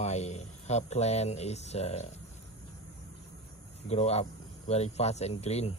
my herb plant is grow up very fast and green,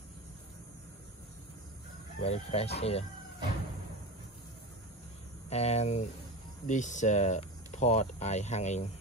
very fresh here. And this pot I hanging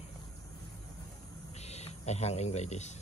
like this.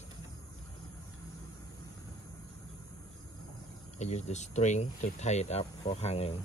I use the string to tie it up for hanging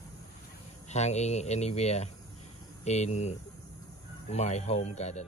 anywhere in my home garden.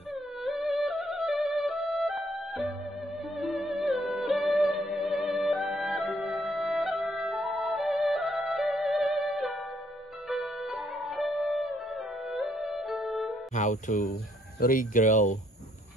How to regrow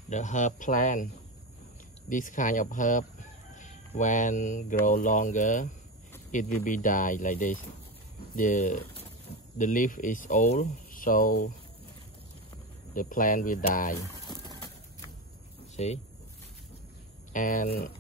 the herb plant. This kind of herb, when grow longer, it will be die like this. The leaf is old, so the plant will die. See, and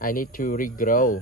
I need to regrow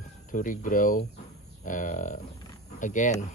again.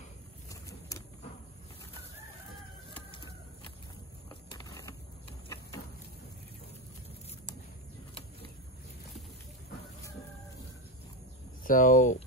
So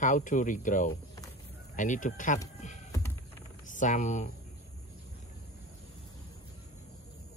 how to regrow? I need to cut some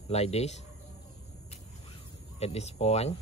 like this at this point,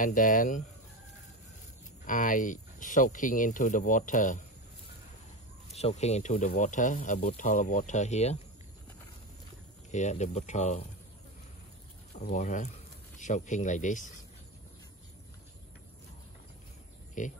and then I soaking into the water, a bottle of water here, the bottle of water, soaking like this. Okay,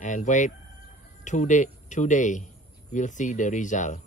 and wait 2 days, we'll see the result.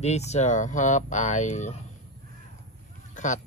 This herb I cut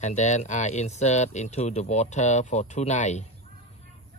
and then I insert into the water for 2 nights.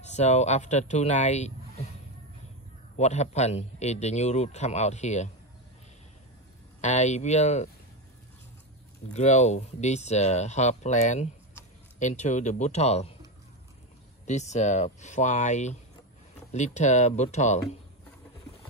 So after 2 nights, what happened is the new root come out here. I will grow this herb plant into the bottle, this 5-liter bottle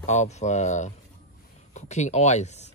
of cooking oils.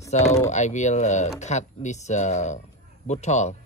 So I will cut this bottle.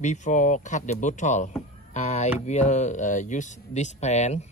Before cut the bottle, I will use this pen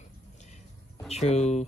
to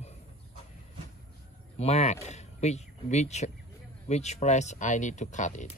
mark which place I need to cut it.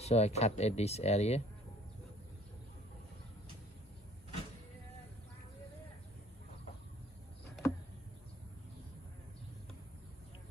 So I cut at this area.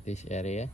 This area.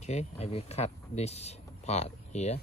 Okay, I will cut this part here.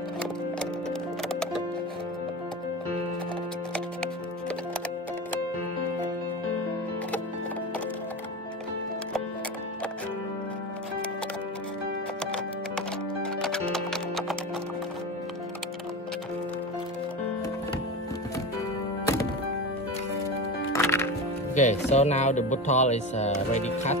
Okay, so now the bottle is ready cut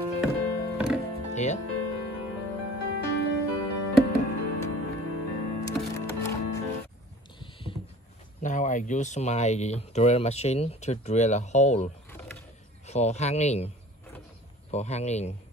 here. Now I use my drill machine to drill a hole for hanging.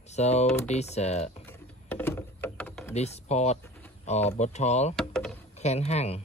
So this pot or bottle can hang.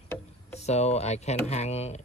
So I can hang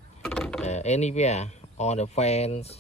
anywhere on the fence.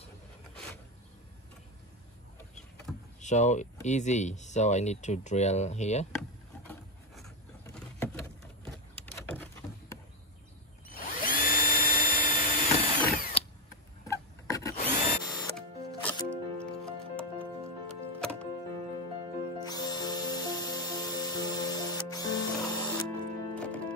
So easy. So I need to drill here.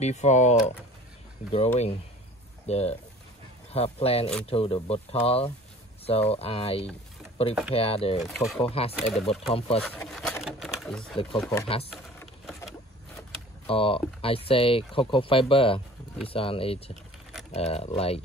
Before growing the herb plant into the bottle, so I prepare the cocoa husk at the bottom first. This is the cocoa husk, or I say cocoa fiber. This one is like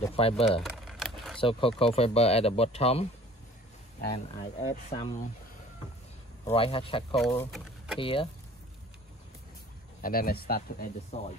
the fiber. So cocoa fiber at the bottom, and I add some rice charcoal here. And then I start to add the soil.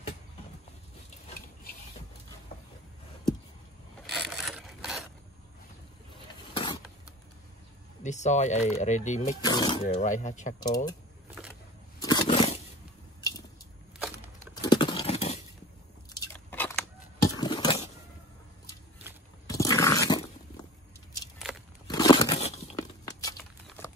This soil I already mixed with the rice charcoal.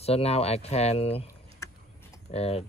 So now I can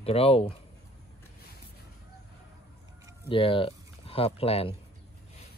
grow the herb plant.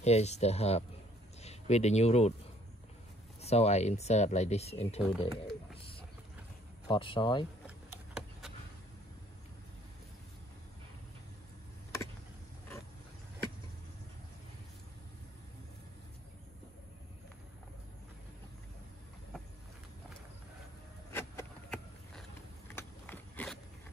Here is the herb with the new root. So I insert like this into the pot soil.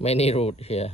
Many roots here.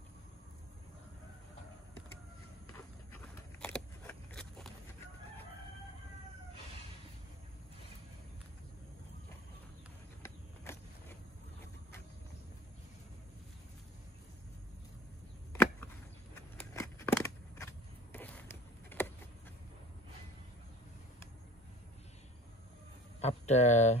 After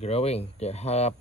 growing the herb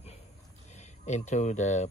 into the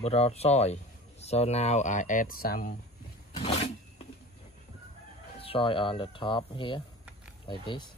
bottle soil, so now I add some soil on the top here, like this.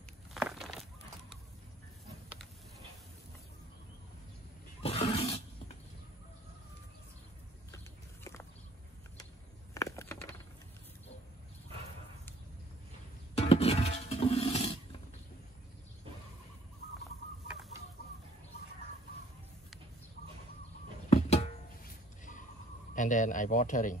and then I watering.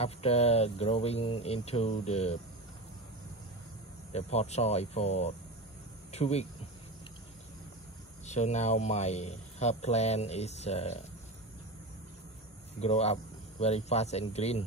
After growing into the pot soil for 2 weeks, so now my herb plant is grow up very fast and green,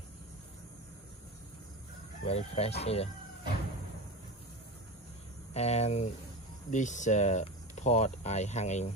very fresh here. And this pot I hanging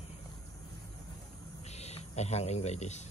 like this.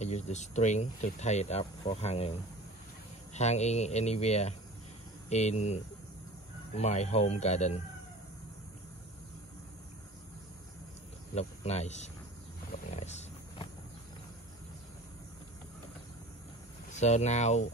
I use the string to tie it up for hanging anywhere in my home garden. Look nice. So now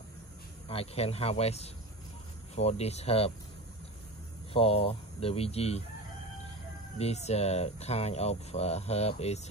I can harvest for this herb for the VG. This kind of herb is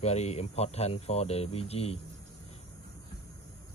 very important for the VG.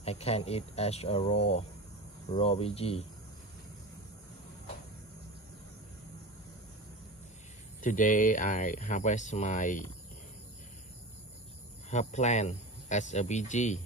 I can eat as a raw VG. Today I harvest my herb plant as a VG,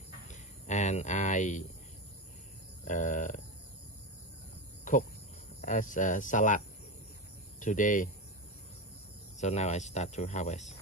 and I cook as a salad today. So now I start to harvest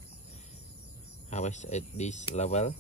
at this level.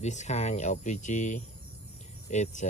This kind of VG, it's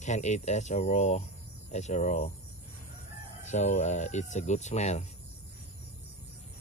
can eat as a raw. So it's a good smell.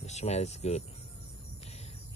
The smell is good.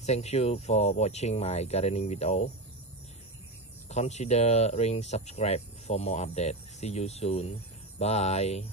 Thank you for watching my gardening video. Consider subscribe for more updates. See you soon. Bye.